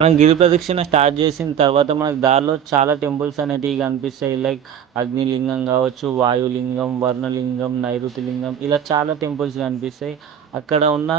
మనం గిరి ప్రదక్షిణ స్టార్ట్ చేసిన తర్వాత మనకు దారిలో చాలా టెంపుల్స్ అనేటివి కనిపిస్తాయి. లైక్ అగ్నిలింగం కావచ్చు, వాయులింగం, వర్ణలింగం, నైరుతి లింగం, ఇలా చాలా టెంపుల్స్ కనిపిస్తాయి. అక్కడ ఉన్న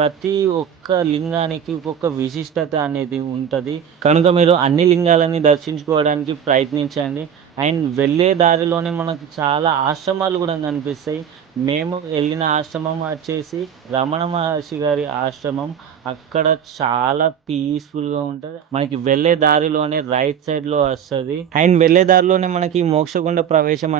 ప్రతి ఒక్క లింగానికి ఒక్కొక్క విశిష్టత అనేది ఉంటుంది. కనుక మీరు అన్ని లింగాలని దర్శించుకోవడానికి ప్రయత్నించండి. అండ్ వెళ్ళే దారిలోనే మనకు చాలా ఆశ్రమాలు కూడా కనిపిస్తాయి. మేము వెళ్ళిన ఆశ్రమం వచ్చేసి రమణ మహర్షి గారి ఆశ్రమం. అక్కడ చాలా పీస్ఫుల్గా ఉంటుంది. మనకి వెళ్ళే దారిలోనే రైట్ సైడ్లో వస్తుంది. అండ్ వెళ్ళే దారిలోనే మనకి మోక్షగుండ ప్రవేశం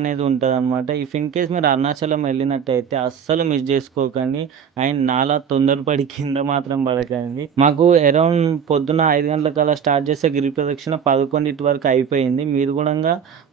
అనేది ఉంటుంది అనమాట. ఇఫ్ ఇన్ కేస్ మీరు అరుణాచలం వెళ్ళినట్టయితే అస్సలు మిస్ చేసుకోకండి. అండ్ నాలా తొందరపడి కింద మాత్రం పడకండి. మాకు అరౌండ్ పొద్దున 5 గంటలకల్లా స్టార్ట్ చేస్తే గిరి ప్రదక్షిణ 11 వరకు అయిపోయింది. మీరు కూడా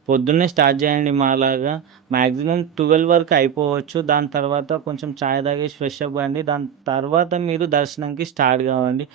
పొద్దున్నే స్టార్ట్ చేయండి మాలాగా. మ్యాక్సిమం 12 వరకు అయిపోవచ్చు. దాని తర్వాత కొంచెం చాయ్ తాగేసి ఫ్రెష్ అవ్వండి. దాని తర్వాత మీరు దర్శనంకి స్టార్ట్ కావండి.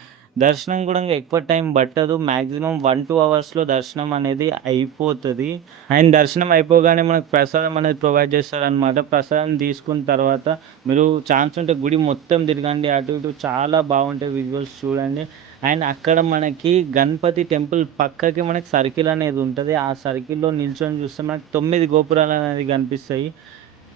దర్శనం కూడా ఎక్కువ టైం పట్టదు. మ్యాక్సిమం 1-2 అవర్స్లో దర్శనం అనేది అయిపోతుంది. అండ్ దర్శనం అయిపోగానే మనకు ప్రసాదం అనేది ప్రొవైడ్ చేస్తారనమాట. ప్రసాదం తీసుకున్న తర్వాత మీరు ఛాన్స్ ఉంటే గుడి మొత్తం తిరగండి. అటు ఇటు చాలా బాగుంటాయి విజువల్స్ చూడండి. అండ్ అక్కడ మనకి గణపతి టెంపుల్ పక్కకి మనకి సర్కిల్ అనేది ఉంటుంది. ఆ సర్కిల్లో నిల్చొని చూస్తే మనకి 9 గోపురాలు అనేది కనిపిస్తాయి.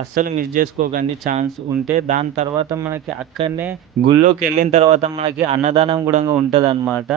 అస్సలు మిస్ చేసుకోకండి ఛాన్స్ ఉంటే. దాని తర్వాత మనకి అక్కడనే గుళ్ళోకి వెళ్ళిన తర్వాత మనకి అన్నదానం కూడా ఉంటుంది అనమాట.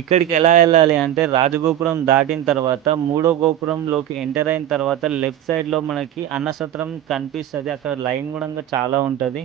ఇక్కడికి ఎలా వెళ్ళాలి అంటే రాజగోపురం దాటిన తర్వాత 3వ గోపురంలోకి ఎంటర్ అయిన తర్వాత లెఫ్ట్ సైడ్లో మనకి అన్నసత్రం కనిపిస్తుంది. అక్కడ లైన్ కూడా చాలా ఉంటుంది.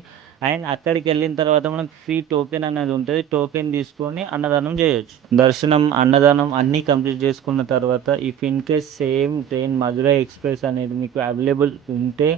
అండ్ అక్కడికి వెళ్ళిన తర్వాత మనకు ఫ్రీ టోకెన్ అనేది ఉంటుంది. టోకెన్ తీసుకొని అన్నదానం చేయొచ్చు. దర్శనం, అన్నదానం అన్నీ కంప్లీట్ చేసుకున్న తర్వాత if in case same train Madurai express అనేది మీకు అవైలబుల్ ఉంటే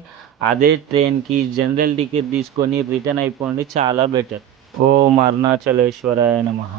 అదే ట్రైన్కి జనరల్ టికెట్ తీసుకొని రిటర్న్ అయిపోండి, చాలా బెటర్. ఓం అరుణాచలేశ్వరాయ నమః.